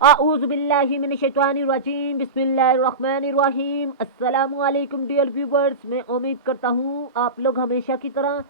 आऊज़ु बिल्लाहि मिनश्शैतानिर्रजीम बिस्मिल्लाहिर्रहमानिर्रहीम। अस्सलामु अलैकुम डियर व्यूवर्स, मैं उम्मीद करता हूँ आप लोग हमेशा की तरह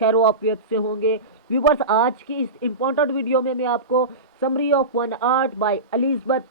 खैर वाफियत से होंगे। व्यूवर्स, आज की इस इम्पोर्टेंट वीडियो में मैं आपको summary of one art by Elizabeth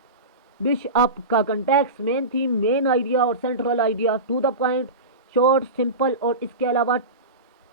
Bishop का context, main theme, main idea और central idea, to the point, short, simple और इसके अलावा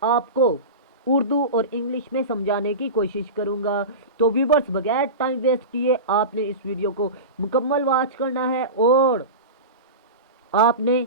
आपको उर्दू और इंग्लिश में समझाने की कोशिश करूंगा। तो व्यूवर्स, बगैर टाइम वेस्ट किए आपने इस वीडियो को मुकम्मल वॉच करना है और आपने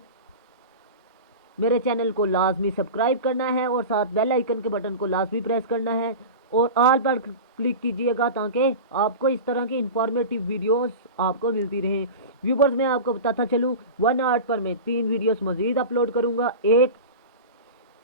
मेरे चैनल को लाजमी सब्सक्राइब करना है और साथ बेल आइकन के बटन को लाजमी प्रेस करना है और ऑल पर क्लिक कीजिएगा ताकि आपको इस तरह की इंफॉर्मेटिव वीडियोस आपको मिलती रहें। व्यूवर्स, मैं आपको बताता चलूँ, वन आर्ट पर मैं 3 वीडियोस मज़ीद अपलोड करूँगा। एक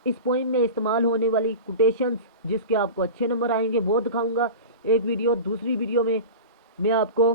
इस पोइम में इस्तेमाल होने वाली कोटेशंस जिसके आपको अच्छे नंबर आएंगे वो दिखाऊंगा एक वीडियो। दूसरी वीडियो में मैं आपको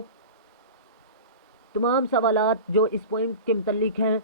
तमाम सवालात जो इस पोइम के मुतल्लिक हैं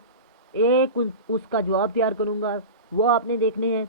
उसका जवाब तैयार करूंगा, वो आपने देखने हैं।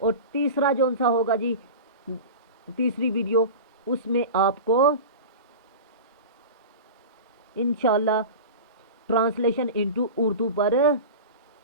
और तीसरा जो सा होगा जी, तीसरी वीडियो, उसमें आपको इंशाल्लाह ट्रांसलेशन इनटू उर्दू पर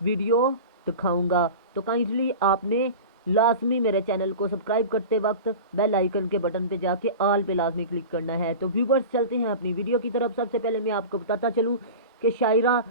वीडियो दिखाऊंगा। तो काइंडली आपने लाजमी मेरे चैनल को सब्सक्राइब करते वक्त बेल आइकन के बटन पे जाके ऑल पे लाजमी क्लिक करना है। तो व्यूवर्स, चलते हैं अपनी वीडियो की तरफ। सबसे पहले मैं आपको बताता चलूँ कि शायरा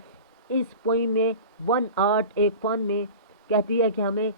इस पोइम में वन आर्ट एक फ़न में कहती है कि हमें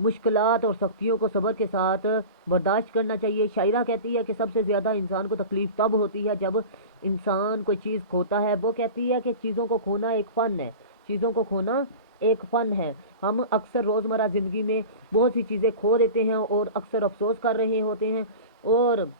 मुश्किलात और सख्तियों को सब्र के साथ बर्दाश्त करना चाहिए। शायरा कहती है कि सबसे ज़्यादा इंसान को तकलीफ़ तब होती है जब इंसान कोई चीज़ खोता है। वो कहती है कि चीज़ों को खोना एक फ़न है, चीज़ों को खोना एक फ़न है। हम अक्सर रोज़मर्रा ज़िंदगी में बहुत सी चीज़ें खो देते हैं और अक्सर अफसोस कर रहे होते हैं। और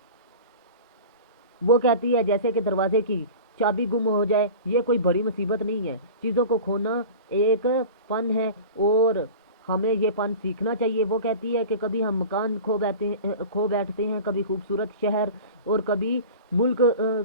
वो कहती है जैसे कि दरवाजे की चाबी गुम हो जाए, ये कोई बड़ी मुसीबत नहीं है। चीज़ों को खोना एक फ़न है और हमें ये फ़न सीखना चाहिए। वो कहती है कि कभी हम मकान खो बैठते हैं, कभी खूबसूरत शहर, और कभी मुल्क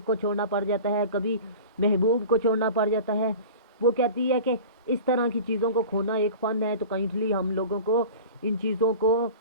को छोड़ना पड़ जाता है, कभी महबूब को छोड़ना पड़ जाता है। वो कहती है कि इस तरह की चीज़ों को खोना एक फ़न है। तो काइंडली हम लोगों को इन चीज़ों को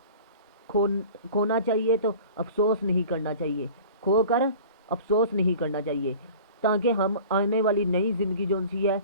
खोना चाहिए, तो अफसोस नहीं करना चाहिए, खोकर अफसोस नहीं करना चाहिए, ताकि हम आने वाली नई ज़िंदगी जो सी है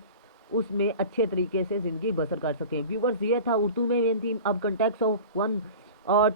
उसमें अच्छे तरीके से ज़िंदगी बसर कर सकें। व्यूवर्स, ये था उर्दू में मेन थीम। अब कंटेक्स्ट ऑफ वन आर्ट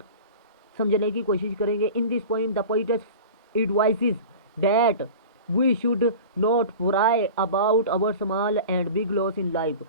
समझने की कोशिश करेंगे। In this poem the poetess advises that we should not worry about our small and big loss in life.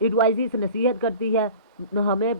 Advises नसीहत करती है हमें,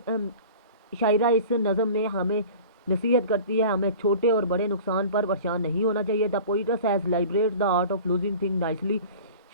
शायरा इस नज़म में हमें नसीहत करती है हमें छोटे और बड़े नुकसान पर परेशान नहीं होना चाहिए। The poetess has liberate the art of losing thing nicely.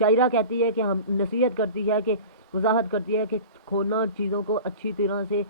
शायरा कहती है कि हम नसीहत करती है कि वजाहत करती है कि खोना चीज़ों को अच्छी तरह से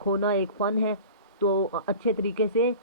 खोना एक फ़न है। तो अच्छे तरीके से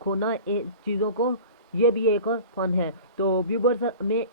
खोना चीज़ों को ये भी एक फ़न है। तो व्यूवर्स, मैं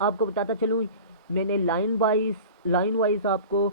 आपको बताता चलूँ, मैंने लाइन वाइज आपको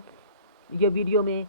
ये वीडियो में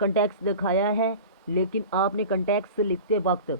कंटेक्स्ट दिखाया है, लेकिन आपने कंटेक्स्ट लिखते वक्त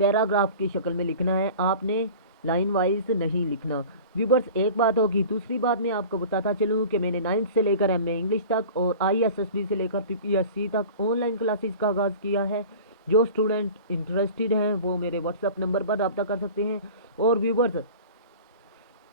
पैराग्राफ की शक्ल में लिखना है, आपने लाइन वाइज नहीं लिखना। व्यूवर्स, एक बात होगी। दूसरी बात मैं आपको बताता चलूँ कि मैंने 9th से लेकर MA इंग्लिश तक और ISSB से लेकर PPSC तक ऑनलाइन क्लासेस का आगाज़ किया है। जो स्टूडेंट इंटरेस्टेड हैं वो मेरे व्हाट्सएप नंबर पर रब्ता कर सकते हैं। और व्यूवर्स,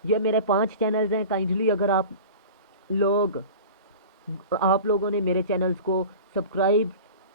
ये मेरे 5 चैनल्स हैं। काइंडली अगर आप लोगों ने मेरे चैनल्स को सब्सक्राइब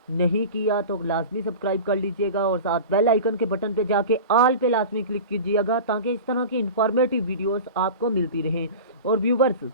नहीं किया तो लाजमी सब्सक्राइब कर लीजिएगा और साथ बेल आइकन के बटन पे जाके ऑल पे लाजमी क्लिक कीजिएगा ताकि इस तरह की इंफॉर्मेटिव वीडियोस आपको मिलती रहें। और व्यूवर्स,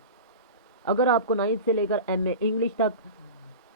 अगर आपको 9th से लेकर MA इंग्लिश तक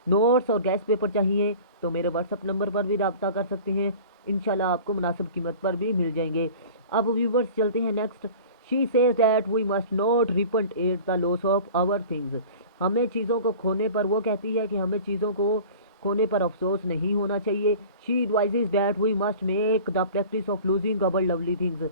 नोट्स और गेस्ट पेपर चाहिए तो मेरे व्हाट्सअप नंबर पर भी रब्ता कर सकते हैं। इंशाल्लाह आपको मुनासिब कीमत पर भी मिल जाएंगे। अब व्यूवर्स, चलते हैं next. She says that we must not repent at the loss of our things. हमें चीज़ों को खोने पर, वो कहती है कि हमें चीज़ों को खोने पर अफसोस नहीं होना चाहिए। She advises that we must make the practice of losing our lovely things.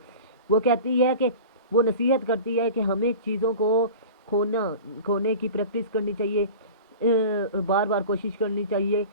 वो कहती है कि वो नसीहत करती है कि हमें चीज़ों को खोने की प्रैक्टिस करनी चाहिए, बार बार कोशिश करनी चाहिए।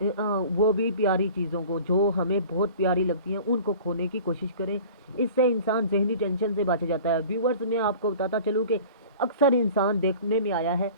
वो भी प्यारी चीज़ों को जो हमें बहुत प्यारी लगती हैं उनको खोने की कोशिश करें। इससे इंसान जहनी टेंशन से बच जाता है। व्यूवर्स, मैं आपको बताता चलूँ कि अक्सर इंसान देखने में आया है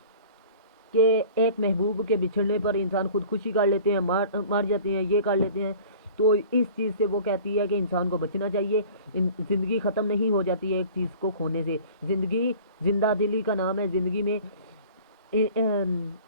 कि एक महबूब के बिछड़ने पर इंसान खुदकुशी कर लेते हैं, मर जाते हैं, ये कर लेते हैं। तो इस चीज़ से वो कहती है कि इंसान को बचना चाहिए। ज़िंदगी ख़त्म नहीं हो जाती है एक चीज़ को खोने से। ज़िंदगी जिंदा दिली का नाम है। ज़िंदगी में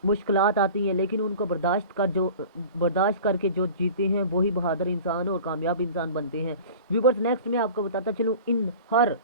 मुश्किलात आती हैं, लेकिन उनको बर्दाश्त करके जो जीते हैं वही बहादुर इंसान और कामयाब इंसान बनते हैं। व्यूवर्स, नेक्स्ट मैं आपको बताता चलूँ, इन हर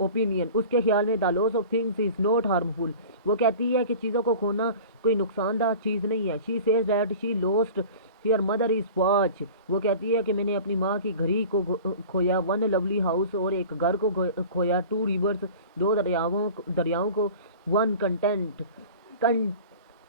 ओपिनियन, उसके ख्याल में the loss of things is not harmful. वो कहती है कि चीज़ों को खोना कोई नुकसानदाह चीज़ नहीं है। She says that she lost here mother is watch. वो कहती है कि मैंने अपनी माँ की घड़ी को खोया, वन लवली हाउस, और एक घर को खोया, टू रिवर्स, दो दरियाओं को, वन कंटेंट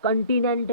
कंटिनेंट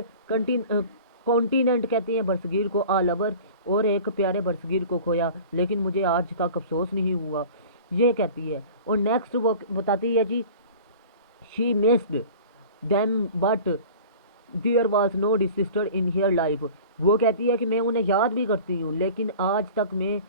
कॉन्टिनेंट कहते हैं बरसगीर को, आ लवर, और एक प्यारे बरसगीर को खोया, लेकिन मुझे आज तक अफसोस नहीं हुआ। ये कहती है। और नेक्स्ट वो बताती है जी, she missed them but there was no disaster in her life. वो कहती है कि मैं उन्हें याद भी करती हूँ, लेकिन आज तक मैं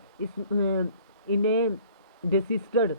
इन्हें डिसिस्टर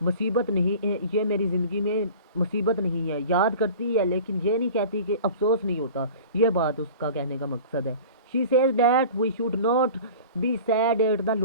मुसीबत नहीं है, ये मेरी ज़िंदगी में मुसीबत नहीं है। याद करती है लेकिन ये नहीं कहती कि अफसोस नहीं होता। ये बात उसका कहने का मकसद है। She says that we should not be sad at the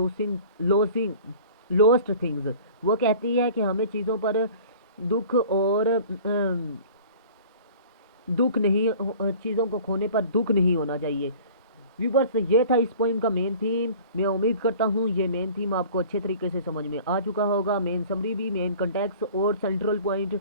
losing lost things. वो कहती है कि हमें चीज़ों पर दुख और चीज़ों को खोने पर दुख नहीं होना चाहिए। व्यूवर्स, ये था इस पोइम का मेन थीम। मैं उम्मीद करता हूँ ये मेन थीम आपको अच्छे तरीके से समझ में आ चुका होगा। मेन समरी भी, मेन कंटेक्स्ट और सेंट्रल पॉइंट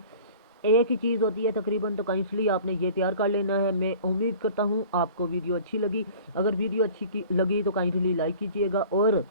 एक ही चीज़ होती है तकरीबन, तो काइंडली आपने ये तैयार कर लेना है। मैं उम्मीद करता हूँ आपको वीडियो अच्छी लगी। अगर वीडियो अच्छी लगी तो काइंडली लाइक कीजिएगा, और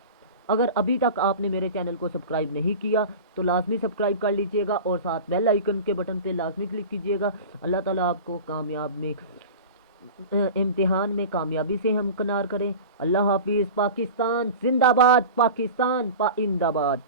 अगर अभी तक आपने मेरे चैनल को सब्सक्राइब नहीं किया तो लाजमी सब्सक्राइब कर लीजिएगा, और साथ बेल आइकन के बटन पे लाजमी क्लिक कीजिएगा। अल्लाह ताला आपको इम्तिहान में कामयाबी से हमकिनार करें। अल्लाह हाफिज़। पाकिस्तान जिंदाबाद, पाकिस्तान पाइंदाबाद।